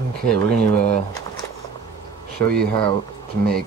Okay, we're going to show you how to make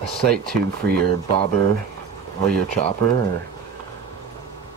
a sight tube for your bobber or your chopper or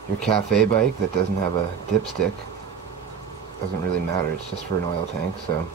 your cafe bike that doesn't have a dipstick. Doesn't really matter, it's just for an oil tank. So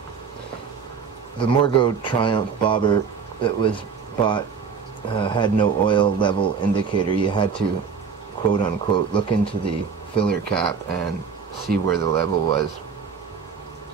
the Morgo Triumph bobber that was bought had no oil level indicator. You had to quote unquote look into the filler cap and see where the level was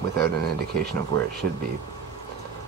without an indication of where it should be.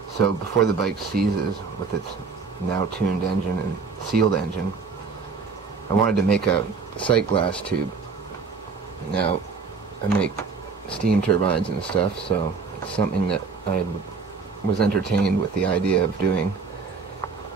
So before the bike seizes with its now tuned engine and sealed engine, I wanted to make a sight glass tube. Now I make steam turbines and stuff, so it's something that I was entertained with the idea of doing.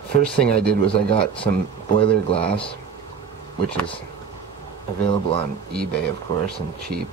First thing I did was I got some boiler glass, which is available on eBay of course, and cheap.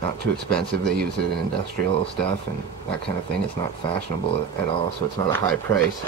Not too expensive. They use it in industrial stuff and that kind of thing. It's not fashionable at all, so it's not a high price.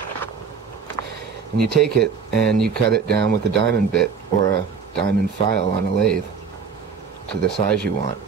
And you take it and you cut it down with a diamond bit or a diamond file on a lathe to the size you want.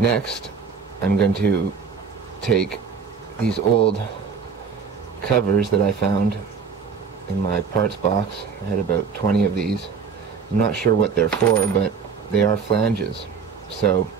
Next, I'm going to take these old covers that I found in my parts box. I had about 20 of these. I'm not sure what they're for, but they are flanges. So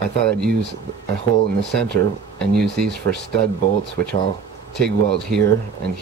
I thought I'd use a hole in the center and use these for stud bolts, which I'll TIG weld here and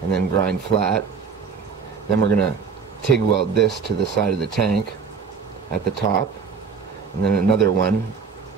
then grind flat. Then we're going to TIG weld this to the side of the tank at the top, and then another one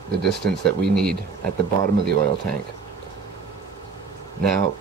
the distance that we need at the bottom of the oil tank. Now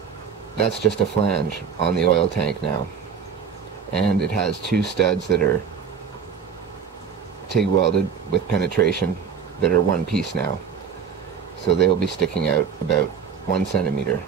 that's just a flange on the oil tank now, and it has two studs that are TIG welded with penetration that are one piece now, so they will be sticking out about 1 centimeter.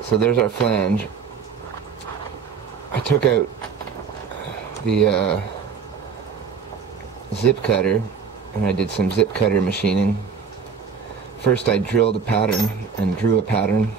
So there's our flange. I took out the zip cutter and I did some zip cutter machining. First I drilled a pattern and drew a pattern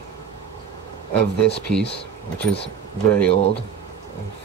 of this piece, which is very old,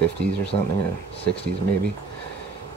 50s or something, or 60s maybe.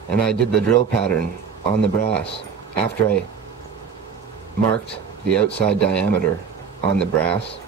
And I did the drill pattern on the brass after I marked the outside diameter on the brass.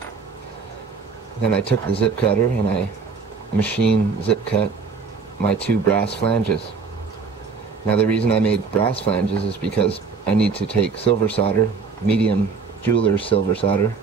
Then I took the zip cutter and I zip cut my two brass flanges. Now the reason I made brass flanges is because I need to take silver solder, medium jeweler's silver solder,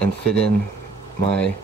and fit in my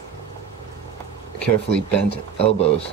carefully bent elbows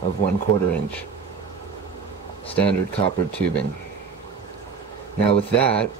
of 1/4 inch standard copper tubing. Now with that,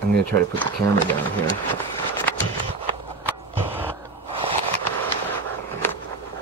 I'm going to try to put the camera down here.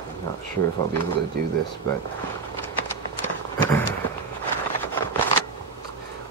I'm not sure if I'll be able to do this, but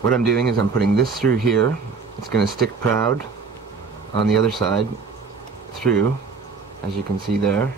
what I'm doing is I'm putting this through here. It's going to stick proud on the other side through, as you can see there.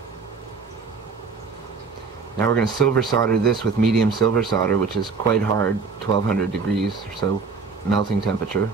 Now we're going to silver solder this with medium silver solder, which is quite hard, 1200 degrees or so melting temperature.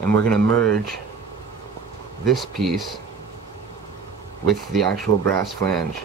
And we're going to merge this piece with the actual brass flange.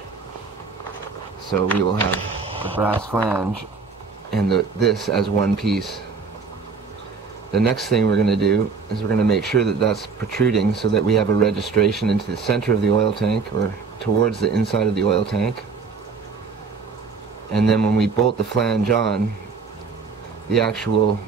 So we will have the brass flange and this as one piece. The next thing we're going to do is we're going to make sure that that's protruding so that we have a registration into the center of the oil tank or towards the inside of the oil tank. And then when we bolt the flange on, the actual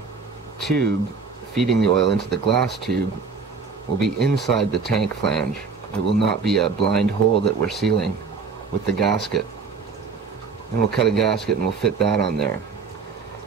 tube feeding the oil into the glass tube will be inside the tank flange. It will not be a blind hole that we're sealing with the gasket. And we'll cut a gasket and we'll fit that on there.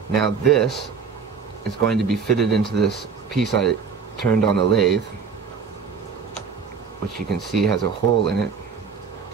Now this is going to be fitted into this piece I turned on the lathe, which you can see has a hole in it,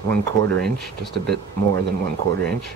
1/4 inch, just a bit more than 1/4 inch.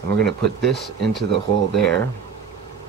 And we're going to put this into the hole there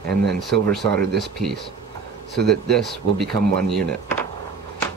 and then silver solder this piece so that this will become one unit.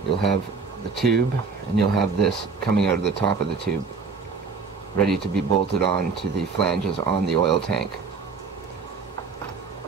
You'll have the tube and you'll have this coming out of the top of the tube, ready to be bolted on to the flanges on the oil tank.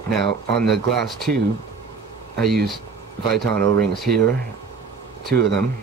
Now on the glass tube I use Viton O-rings here, 2 of them,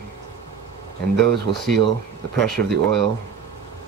and those will seal the pressure of the oil,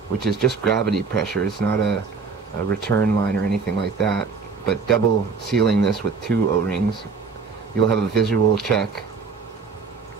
which is just gravity pressure. It's not a return line or anything like that, but double sealing this with 2 O-rings you'll have a visual check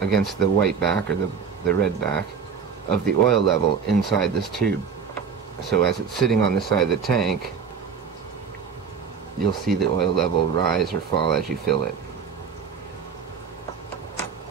against the white back or the red back of the oil level inside this tube. So as it's sitting on the side of the tank, you'll see the oil level rise or fall as you fill it.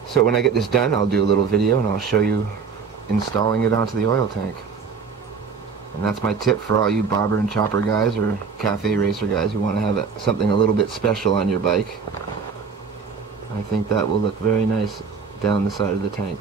So when I get this done, I'll do a little video and I'll show you installing it onto the oil tank. And that's my tip for all you bobber and chopper guys or cafe racer guys who want to have something a little bit special on your bike. I think that will look very nice down the side of the tank.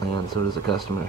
And so does the customer.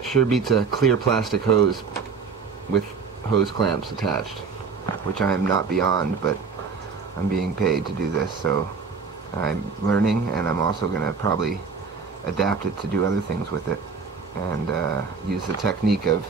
Sure beats a clear plastic hose with hose clamps attached, which I am not beyond, but I'm being paid to do this, so I'm learning, and I'm also going to probably adapt it to do other things with it, and use the technique of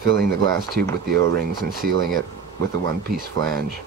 filling the glass tube with the O-rings and sealing it with a one-piece flange.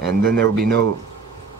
And then there will be no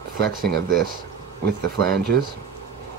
flexing of this with the flanges,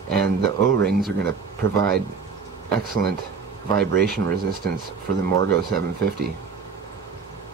and the O-rings are going to provide excellent vibration resistance for the Morgo 750,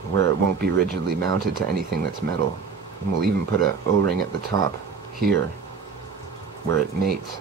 where it won't be rigidly mounted to anything that's metal. And we'll even put a O-ring at the top here where it mates,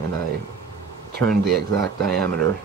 and I turned the exact diameter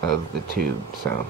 of the tube. So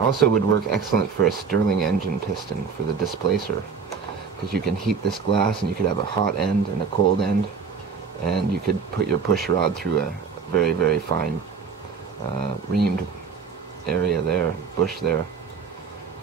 also would work excellent for a Stirling engine piston for the displacer, because you can heat this glass and you could have a hot end and a cold end, and you could put your push rod through a very, very fine reamed area there, bush there,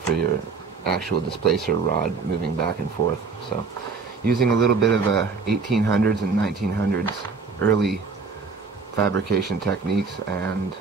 for your actual displacer rod moving back and forth. So using a little bit of 1800s and 1900s early fabrication techniques and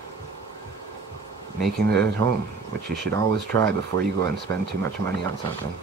making it at home, which you should always try before you go and spend too much money on something.